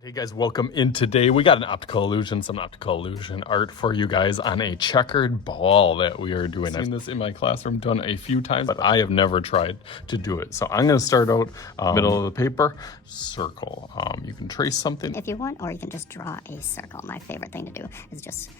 Hey guys, welcome in. Today we got some optical illusion art for you guys on a checkered ball that we are doing. I've seen this in my classroom done a few times, but I have never tried to do it. So I'm going to start out middle of the paper, circle. You can trace something if you want, or you can just draw a circle. My favorite thing to do is just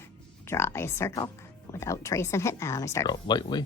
draw a circle without tracing it. I start out lightly,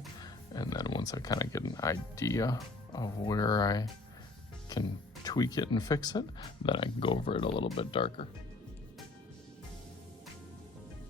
and then once I kind of get an idea of where I can tweak it and fix it, then I can go over it a little bit darker.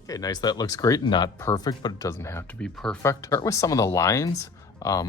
Okay, nice, that looks great. Not perfect, but it doesn't have to be perfect. Start with some of the lines.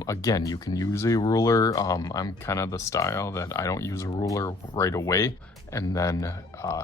Again, you can use a ruler. I'm kind of the style that I don't use a ruler right away. And then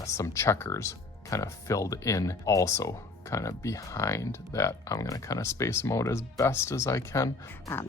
some checkers kind of filled in also kind of behind that. I'm gonna kind of space them out as best as I can.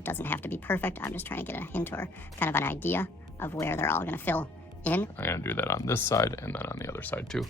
Doesn't have to be perfect. I'm just trying to get a hint or kind of an idea of where they're all gonna fill in. I'm gonna do that on this side and then on the other side too.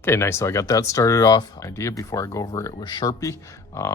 Okay, nice, so I got that started off. Idea before I go over it with Sharpie,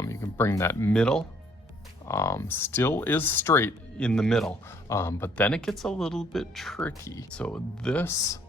you can bring that middle, still is straight in the middle, but then it gets a little bit tricky. So this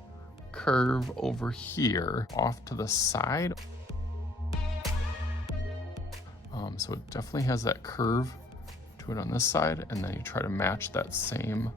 curve over here off to the side, so it definitely has that curve to it on this side, and then you try to match that same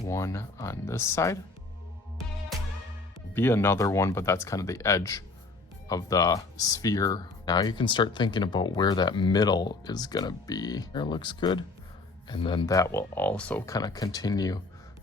one on this side. Be another one, but that's kind of the edge of the sphere. Now you can start thinking about where that middle is gonna be. Here looks good. And then that will also kind of continue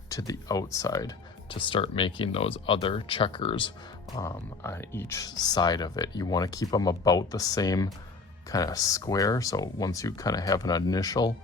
to the outside to start making those other checkers on each side of it. You wanna keep them about the same kind of square. So once you kind of have an initial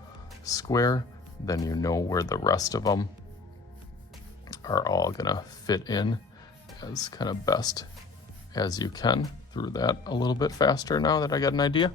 square, then you know where the rest of them are all gonna fit in as kind of best as you can. Through that a little bit faster now that I got an idea.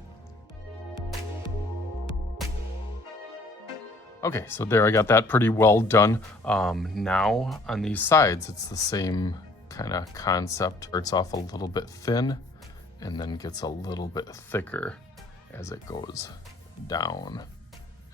Okay, so there, I got that pretty well done. Now on these sides, it's the same kind of concept. Starts off a little bit thin and then gets a little bit thicker as it goes down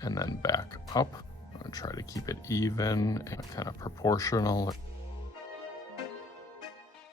and then back up. I'm gonna try to keep it even and kind of proportional.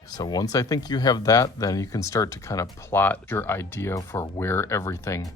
So once I think you have that, then you can start to kind of plot your idea for where everything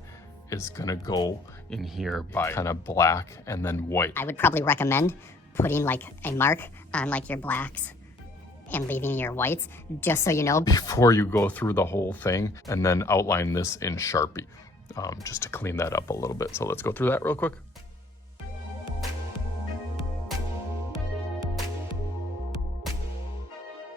is gonna go in here by kind of black and then white. I would probably recommend putting like a mark on like your blacks and leaving your whites, just so you know. Before you go through the whole thing, and then outline this in Sharpie, just to clean that up a little bit. So let's go through that real quick.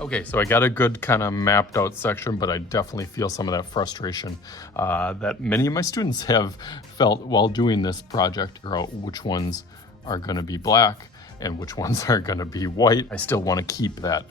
Okay, so I got a good kind of mapped out section, but I definitely feel some of that frustration that many of my students have felt while doing this project, figure out which ones are gonna be black and which ones are gonna be white. I still wanna keep that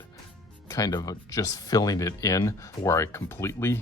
kind of just filling it in before I completely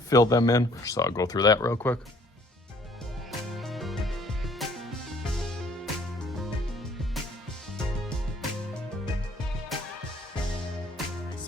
fill them in. So I'll go through that real quick.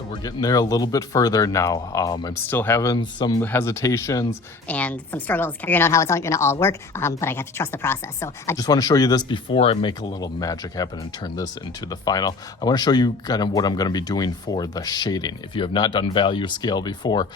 We're getting there a little bit further now. I'm still having some hesitations and some struggles figuring out how it's gonna all work, but I have to trust the process. So I just want to show you this before I make a little magic happen and turn this into the final. I want to show you kind of what I'm going to be doing for the shading. If you have not done value scale before,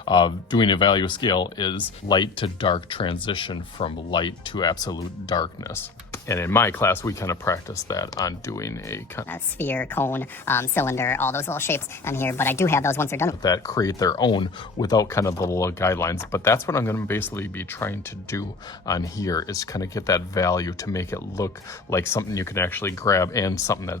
doing a value scale is light to dark transition from light to absolute darkness. And in my class, we kind of practice that on doing a sphere, cone, cylinder, all those little shapes on here. But I do have those once they're done. That create their own without kind of the little guidelines. But that's what I'm going to basically be trying to do on here, is kind of get that value to make it look like something you can actually grab and something that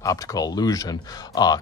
optical illusion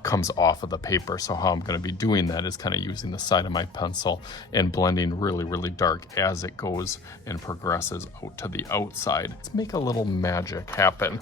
comes off of the paper. So how I'm going to be doing that is kind of using the side of my pencil and blending really, really dark as it goes and progresses out to the outside. Let's make a little magic happen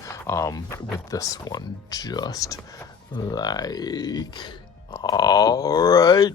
with this one, just like, all right,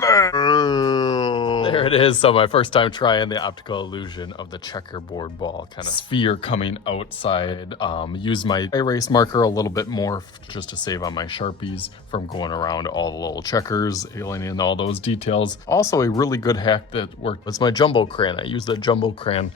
There it is. So my first time trying the optical illusion of the checkerboard ball kind of sphere coming outside. Use my erase marker a little bit more just to save on my Sharpies from going around all the little checkers, alienating all those details. Also a really good hack that worked was my jumbo crayon. I used the jumbo crayon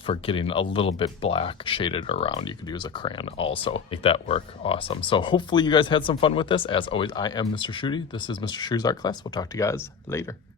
for getting a little bit black shaded around. You could use a crayon also. Make that work awesome. So hopefully you guys had some fun with this. As always, I am Mr. Shooty. This is Mr. Shooty's art class. We'll talk to you guys later.